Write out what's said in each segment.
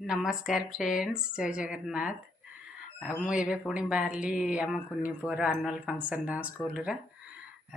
नमस्कार फ्रेंड्स, जय जगन्नाथ। मुझे पुणी बाहरली आम कुनी पुअर आनुआल फंक्शन स्कूल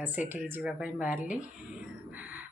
से बाहरली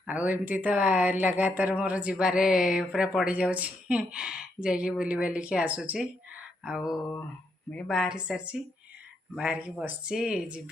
आमती तो लगातार मोर जीवारे पूरा पड़ जाऊँगी बुली बालिकी आसूची बाहरी सारी बाहर की बस जी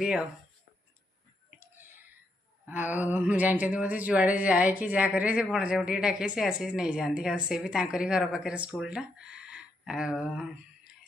जानते मत जुआड़े जाए कि जहाँ करे से भणजा टे डाके से आसी नहीं जाती से भी तांकरी घर पाखे स्कूलटा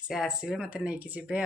से आसवे मत नहीं जीवे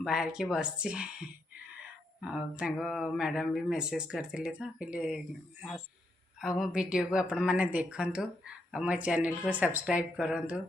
बाहर की बस मैडम भी मेसेज करते तो कहले मो वीडियो को आपण मैंने देखु मो चैनल को सब्सक्राइब करूँ,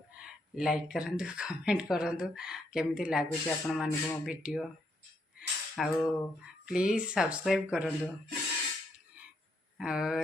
लाइक करूँ, कमेंट करूँ केमती लगुच आपण मान मो वीडियो प्लीज सब्सक्राइब करूँ।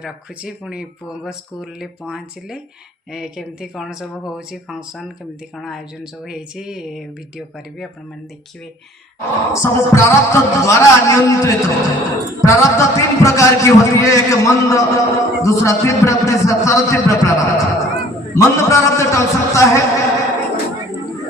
रखुची पुणी पुओ स्कूल ले पहुँचले केमती कौन सब हो फंक्शन केमती कौन आयोजन सब वीडियो करी आपण मैंने देखिए। सब प्रारब्ध द्वारा नियंत्रित। प्रारब्ध तीन प्रकार की होती है, एक मंद, दूसरा तीव्र, तीसरा तीव्र प्रारब्ध। मंद प्रारब्ध टल सकता है,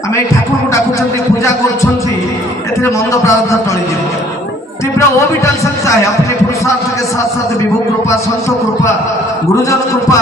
आम ठाकुर को डाकुंट पूजा कर मंद प्रारब्ध टली। तीव्र वो भी टल सकता है, अपने पुरुषार्थ के साथ साथ विभु कृपा, संत कृपा, गुरुजन कृपा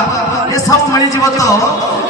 ये सब मिल जीव तो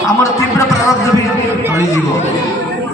आमर तीव्र प्रारब्ध भी टली जीव,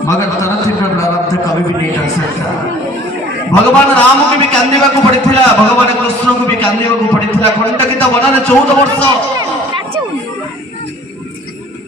मगर तर तीव्र प्रारब्ध कभी भी नहीं टल सकता। भगवान राम को भी कांदीबा को पड़ीथिला, भगवान कृष्ण को भी कांदीबा को पड़ीथिला। खंडकीत वन 14 वर्ष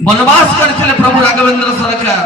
वनवास करथिले प्रभु राघवेंद्र सरकार,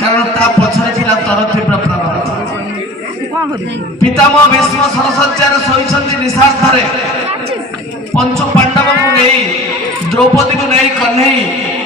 कारण ता पछरे थिला तर तीव्र प्रारब्ध। पितामह भीष्म सरसज्जार शोइछन्ति निशार्थरे, पंचु पांडव को नहीं, द्रौपदी को नहीं कन्हई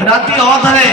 राति अधरे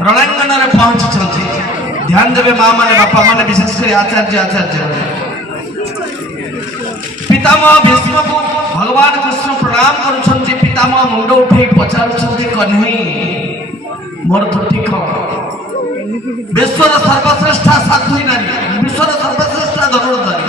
रणांगन रे पहुंची। ध्यान देवे माँ माने बापा माने विशेष कर आचार्य पितामह भीष्म को भगवान कृष्ण प्रणाम करुछन्ति। पितामह मुंड उठे पचारुछन्ति, कन्हई मोर त्रुटि कौन? विश्वर सर्वश्रेष्ठ साध्वी नारी, विश्वर सर्वश्रेष्ठ धनुर्धरी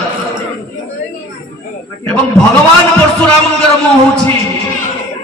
एवं भगवान परशुराम मुह होछि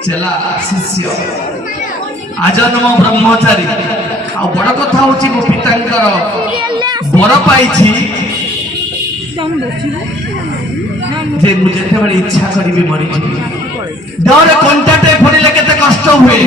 चेला शिष्य आजन्म ब्रह्मचारी। आ बड़ कथा होछि मो पितांकर बर पाइछि जे मु जेते बड़ी इच्छा करिबे मरि छी। देहरे कंटाटे फोड़िले केते कष्ट हुए,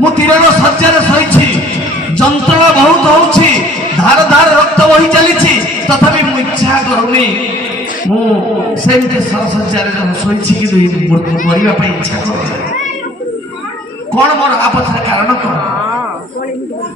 मु तीरर सज्जार सहिछि, जंत्रणा बहुत होछि, धार धार रक्त बही चली, तथापि मु इच्छा करूनी मु सेमती सरसज्जार शोइछि कि मरिबा पई इच्छा करूनी। कौन मोर आपथर कारण कौन?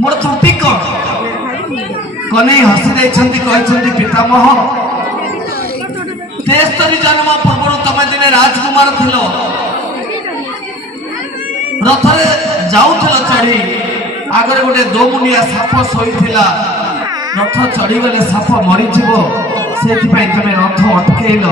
मोर त्रुटि कौन? कने हसी देछन्ति कहछन्ति पितामह 73 जन्म पूर्व तमे दिने राजकुमार थिलो, रथरे जाउथिलो चढ़ी, आगरे गोटे दोमुनिया साप शोइथिला, रथ चढ़ी गले साप मरीजिव, सेथिपाई तमे रथ अटकेल,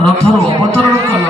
रथरु अवतरण कल,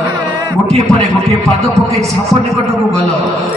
गोटे पर गोटे पाद पकई साप निकट को गल,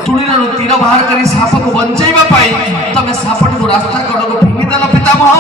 तुणीर तीर बाहर करी साप को बंचाइबा पाई तमे सापट को रास्ता कड़ को फिंगी देल पितामह।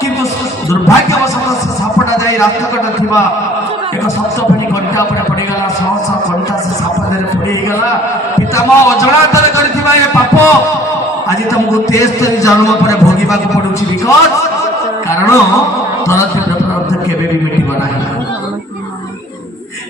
किंतु दुर्भाग्यवशतः से सापटा जाई रास्ता कड़ थिबा एक सप्तफणी घंटा पर पड़ीगला, सहसा घंटा से साप देर पड़ीगला। पितामह अजणातर करथिबा ए पाप आज तुमको 73 जन्म पर भोगिबा को पड़ुछि, बिकज कारण तर तीव्र प्रारब्ध केबे भी मिटिबा नाही।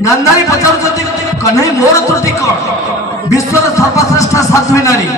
गांधारी पचारुछन्ति कन्हई मोर त्रुटि कौन? विश्वर सर्वश्रेष्ठ साध्वी नारी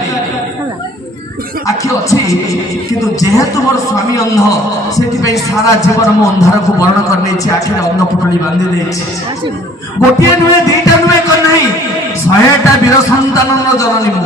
आखि अच्छी, किंतु जेहेतु मोर स्वामी अंध से सारा जीवन मो अंधार को वर्ण कर आखिर अंध पुटली बांधि देछि। गोटे नुहे दीटा नुहे कन्हई 100टा वीर संतान जननी मु,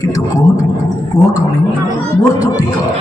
किंतु कह कौन मोर त्रुटि कौन?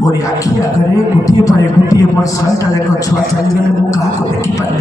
मोरी आखि आगे गोटे पर गोटे मोर 100टा जाक छुआ चलीगले मु क्या देखी पारे,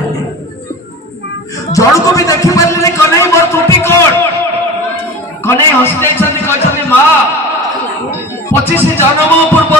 जन को भी देखी पारे। कन्हई मोर त्रुटि कौन? कन्हई हसी कहते माँ 25 जन्म पूर्व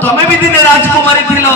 तमे भी दिने राजकुमारी थिलो,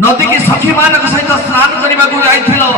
नदी की सखी मान सहित स्नान करने को जाइथिलो,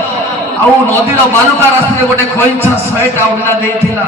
आउ नदीर बालुका रास्ते गोटे कईछ 100टा अंडा देइथिला,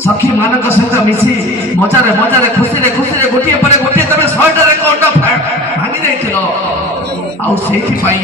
सखी मान सहित मिसी मजारे मजारे खुशी खुशी गोटे पर गोटे तमे 100टा अंडा भांगी देइथिलो। आउ सेठी पई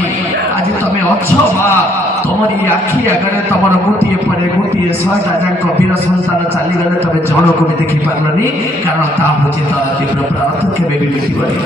आज तमे अच्छो माँ, तुम ତମରି ଆଖି ଆଗରେ ତମର ଗୋଟିଏ ପରେ ଗୋଟିଏ 100ଟା ଯାକ ବୀର ସନ୍ତାନ ଚାଲିଗଲେ ତମେ ଜଣକୁ ବି ଦେଖିପାରିଲନି, କାରଣ ତା ହଉଛି ତାର ତୀବ୍ର ପ୍ରାରବ୍ଧ, କେବେ ବି ମିଟିବନି।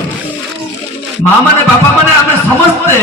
ମା ମାନେ ବାପା ମାନେ ଆମେ ସମସ୍ତେ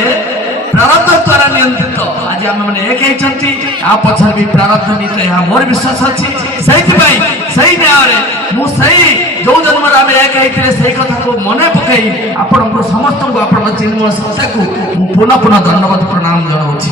ପ୍ରାରବ୍ଧ ଦ୍ୱାରା ନିୟନ୍ତ୍ରିତ। ଆଜି ଆମେ ମାନେ ଏକ ହେଇଛନ୍ତି, ଆ ପଛରେ ବି ପ୍ରାରବ୍ଧ ନୀତ, ଏହା ମୋର ବିଶ୍ୱାସ ଅଛି। ସେଇଥିପାଇଁ ସେଇ ନ୍ୟାୟରେ ମୁଁ ସେଇ ଯୋଉ ଜନ୍ମରେ ଆମେ ଏକ ହେଇଥିଲେ ସେଇ କଥାକୁ ମନେ ପକାଇ ଆପଣଙ୍କୁ ସମସ୍ତଙ୍କୁ ଆପଣଙ୍କ ଚିନ୍ମୟ ସତ୍ତାକୁ ମୁଁ ପୁନଃ ପୁନଃ ଧନ୍ୟବାଦ ପ୍ରଣାମ ଜଣାଉଛି।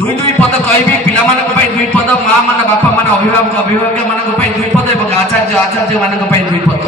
ଦୁଇ ପଦ କହିବି ପିଲାମାନଙ୍କ ପାଇଁ, 2 ପଦ ମା ମାନେ ବାପା ମାନେ ଅଭିଭାବକ ଅଭିଭାବିକା ମାନଙ୍କ ପାଇଁ 2 ପଦ ଏବଂ ଆଚାର୍ଯ୍ୟ ଆଚାର୍ଯ୍ୟ ମାନଙ୍କ ପାଇଁ 2 ପଦ।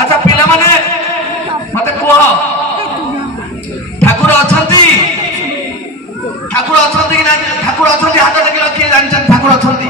ଆଚ୍ଛା ପିଲାମାନେ ମତେ କୁହ, ଠାକୁର ଅଛନ୍ତି? ଠାକୁର ଅଛନ୍ତି କି ନା? ଠାକୁର ଅଛନ୍ତି, ହାତ ଦେଖିଲ କିଏ ଜାଣିଛନ୍ତି ଠାକୁର ଅଛନ୍ତି?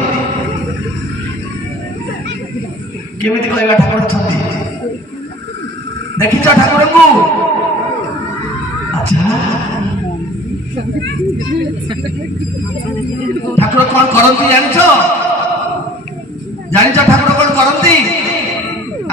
କେମିତି କହିବା ଠାକୁର ଅଛନ୍ତି? ଦେଖିଛ ଠାକୁରଙ୍କୁ? ଆଚ୍ଛା ଠାକୁର କଣ କରନ୍ତି ଜାଣିଛ? ଜାଣିଛ ଠାକୁର କଣ କରନ୍ତି?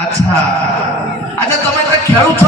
ଆଚ୍ଛା ଆଚ୍ଛା ତମେ ଯେତେବେଳେ ଖେଳୁଛ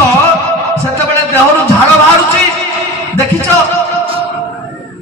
ସେତେବେଳେ ଦେହରୁ ଝାଳ ବାହାରୁଛି, ଦେଖିଛ?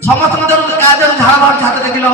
ସମସ୍ତଙ୍କ ଦେହରୁ କାହା ଦେହରୁ ଝାଳ ବାହାରୁଛି ହାତ ଦେଖିଲ?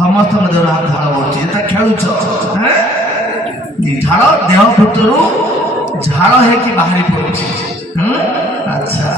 ସମସ୍ତଙ୍କ ଦେହରୁ ଝାଳ ବାହାରୁଛି ଯେତେବେଳେ ଖେଳୁଛ। ଝାଳ ଦେହ ଭିତରୁ ଝାଳ ହେଇକି ବାହାରି ପଡୁଛି। ଆଚ୍ଛା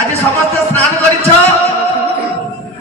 ଆଜି ସମସ୍ତେ ସ୍ନାନ କରିଛ?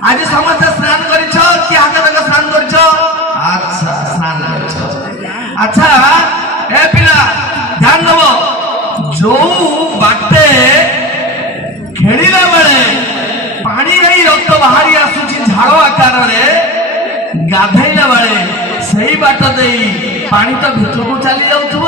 ଆଜି ସମସ୍ତେ ସ୍ନାନ କରିଛ? କି ହାତ ଦେଖ ସ୍ନାନ କରିଛ? ଆଚ୍ଛା ସ୍ନାନ କରିଛ। ଆଚ୍ଛା ଏ ପିଲା ଧ୍ୟାନ ଦବ, ଯୋଉ ବାଟେ ଖେଳିଲା ବେଳେ ପାଣି ହେଇ ରକ୍ତ ବାହାରି ଆସୁଛି ଝାଳ ଆକାରରେ, ଗାଧେଇଲା ବେଳେ ସେଇ ବାଟ ଦେଇ ପାଣି ତ ଭିତରକୁ ଚାଲି ଯାଉଥିବ।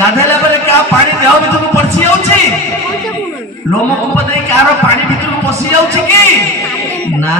ଗାଧେଇଲା ବେଳେ କାହା ପାଣି ଦେହ ଭିତରକୁ ପଶି ଯାଉଛି? ଲୋମକୂପ ଦେଇ କାହାର ପାଣି ଭିତରକୁ ପଶି ଯାଉଛି କି? ନା,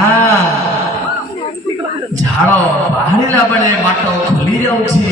ଝାଳ ବାହାରିଲା ବେଳେ ବାଟ ଖୋଲି ଯାଉଛି,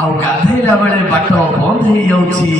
ଆଉ ଗାଧେଇଲା ବେଳେ ବାଟ ବନ୍ଦ ହେଇଯାଉଛି।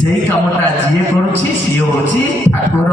ସେଇ କାମଟା ଯିଏ କରୁଛି ସିଏ ହଉଛି ଠାକୁର।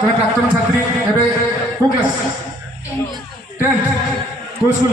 तुम्हें प्राक्तन छात्री एबे को क्लास 10th को स्कूल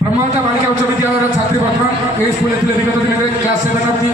ब्रह्मावता बालिका उच्च विद्यालय छात्री बर्तमान ये स्कूल विगत दिन में क्लास 7 अब्दी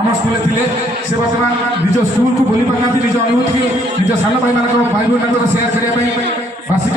आम स्कूल थे। से बर्तमान निज स्कूल को बोली पाना निज अनुभूति की निज सान भाई मान भाई बहन सेयार करने वार्षिक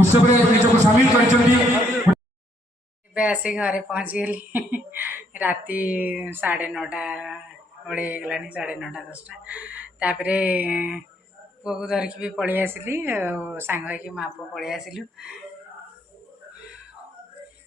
उत्सव में निजक सामिल कर आसी घरे पहुँचीगली राति 9:30 ओळे गलानी 9:30 10टा। तापरे पुआ को धरिकी भी पलि आसिली, सांग होइकी माँ पुआ पलि आसिलु।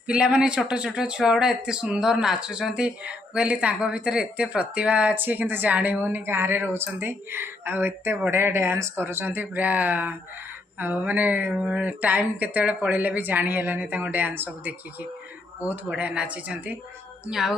पिला माने छोट छोट छुआ गुड़ा एत सुंदर नाचुंट, कहली भितर एत प्रतिभा अच्छी किंतु जानी होनी गाँव में रोचते आते बढ़िया डांस करुँच पूरा माने टाइम केते पड़े भी जानीलानी डांस सब देखिकी बहुत बढ़िया नाचिंट। आउ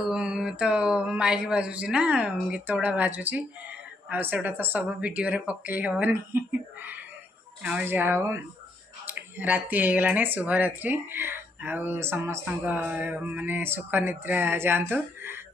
तो माइक बाजुची ना गीत गुड़ा बाजुची आउटा तो सब वीडियो रे पकई हेनी आउ राति हो गलानी शुभरात्रि आउ समस्त माने सुख निद्रा जातु।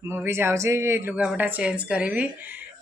मु भी जाऊँगी लुगापटा चेंज करी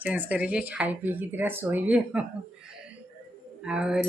चेंज करके खाई पीकी दिरा शोबी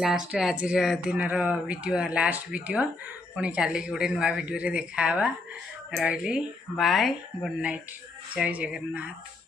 लास्ट आज दिन वीडियो लास्ट वीडियो पुणी काली गोटे नुआ वीडियो रे देखा रही। बाय गुड नाइट, जय जगन्नाथ।